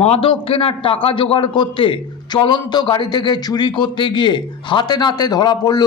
মাদক কেনার টাকা জোগাড় করতে চলন্ত গাড়ি থেকে চুরি করতে গিয়ে হাতে নাতে ধরা পড়ল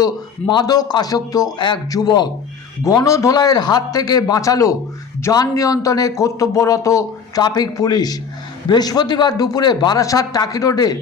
মাদক আসক্ত এক যুবক। গণধোলাইয়ের হাত থেকে বাঁচালো যান নিয়ন্ত্রণে কর্তব্যরত ট্রাফিক পুলিশ। বৃহস্পতিবার দুপুরে বারাসাত টাকি রোডের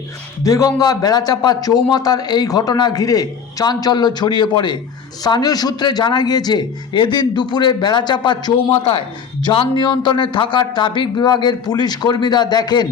দেগঙ্গা বেড়াচাপা চৌমাথার এই ঘটনা ঘিরে চাঞ্চল্য ছড়িয়ে পড়ে। স্থানীয় সূত্রে জানা গিয়েছে, এদিন দুপুরে বেড়াচাপা চৌমাথায় যান নিয়ন্ত্রণে থাকা ট্রাফিক বিভাগের পুলিশ কর্মীরা দেখেন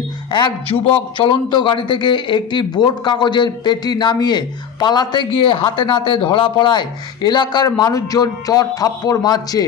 এক যুবক চলন্ত গাড়ি থেকে একটি বোর্ড কাগজের পেটি নামিয়ে পালাতে গিয়ে হাতে নাতে ধরা পড়ায় এলাকার মানুষজন চট থাপ্পড় মারছে।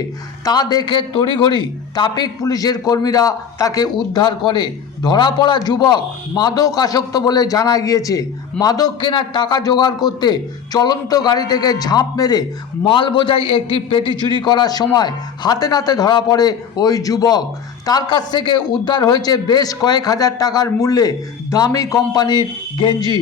তা দেখে তড়িঘড়ি ট্রাফিক পুলিশের কর্মীরা তাকে উদ্ধার করে। ধরা পড়া যুবক মাদক আসক্ত বলে জানা গিয়েছে। মাদক কেনার টাকা জোগাড় করতে চলন্ত গাড়ি থেকে ঝাঁপ মেরে মাল বোঝাই একটি পেটি চুরি করার সময় হাতে নাতে ধরা পড়ে ওই যুবক। তার কাছ থেকে উদ্ধার হয়েছে বেশ কয়েক হাজার টাকার মূল্যে দামি কোম্পানির গেঞ্জি।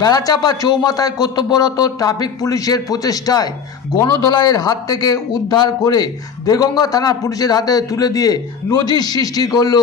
বেড়াচাপা চৌমাথায় কর্তব্যরত ট্রাফিক পুলিশের প্রচেষ্টায় গণধোলাইয়ের হাত থেকে উদ্ধার করে দেগঙ্গা থানার পুলিশের হাতে তুলে দিয়ে নজির সৃষ্টি করল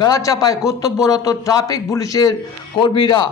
বেড়াচাপায় কর্তব্যরত ট্রাফিক পুলিশের কর্মীরা।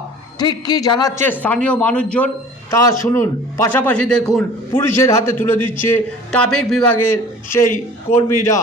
ঠিক কী জানাচ্ছে স্থানীয় মানুষজন তা শুনুন, পাশাপাশি দেখুন পুলিশের হাতে তুলে দিচ্ছে ট্রাফিক বিভাগের সেই কর্মীরা।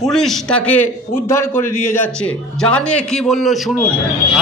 পুলিশ তাকে উদ্ধার করে দিয়ে যাচ্ছে। যা নিয়ে কী বললো শুনুন।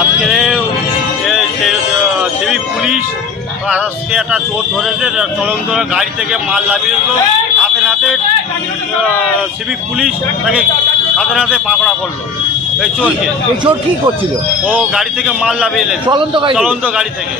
আজকে সিভিক পুলিশ আজকে একটা চোর ধরেছে, চলন্ত গাড়ি থেকে মাল নামিয়েছিল। হাতে নাতে সিভিক পুলিশ তাকে হাতে নাতে পাকড়া করলো। এই চোরকে, এই চোর কী করছিল? ও গাড়ি থেকে মাল নামিয়ে চলন্ত গাড়ি থেকে।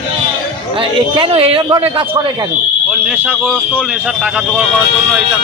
কেন এরকম ধরনের কাজ করে কেন? ও নেশাগ্রস্ত, নেশার টাকা জোগাড় করার জন্য এটা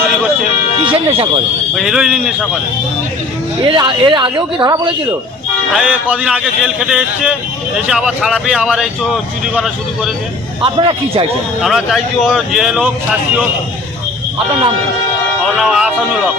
চুরি করছে। কিসের নেশা করে? ও হিরোইনের নেশা করে। এর আগেও কি ধরা পড়েছিল? কদিন আগে জেল খেটে এসছে, এসে আবার ছাড়া পেয়ে আবার এই চুরি করা শুরু করেছে। আপনারা কি চাইছেন? আমরা চাইছি ও জেল হোক, শাস্তি হোক। আপনার নাম কি? আমার নাম আসানুল হক।